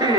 করেছি।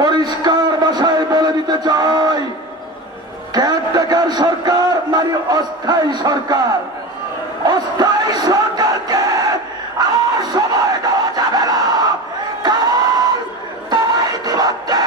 পরিষ্কার ভাষায় বলে দিতে চাই, কেয়ারটেকার সরকার মানে অস্থায়ী সরকার। অস্থায়ী সরকারকে আর সময় দেওয়া যাবে না, কারণ তারা ইতিমধ্যে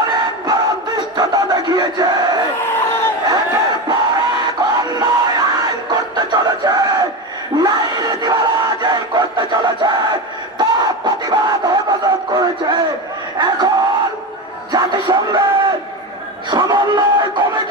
অনেক বড় দুষ্টতা দেখিয়েছে। একের পর এক অন্যায় আইন করতে চলেছে, ন্যায় নীতিমালা যেই করতে চলেছে তার প্রতিবাদ হেফাজত করেছে। এখন জাতিসংঘের সমন্বয় কমিটি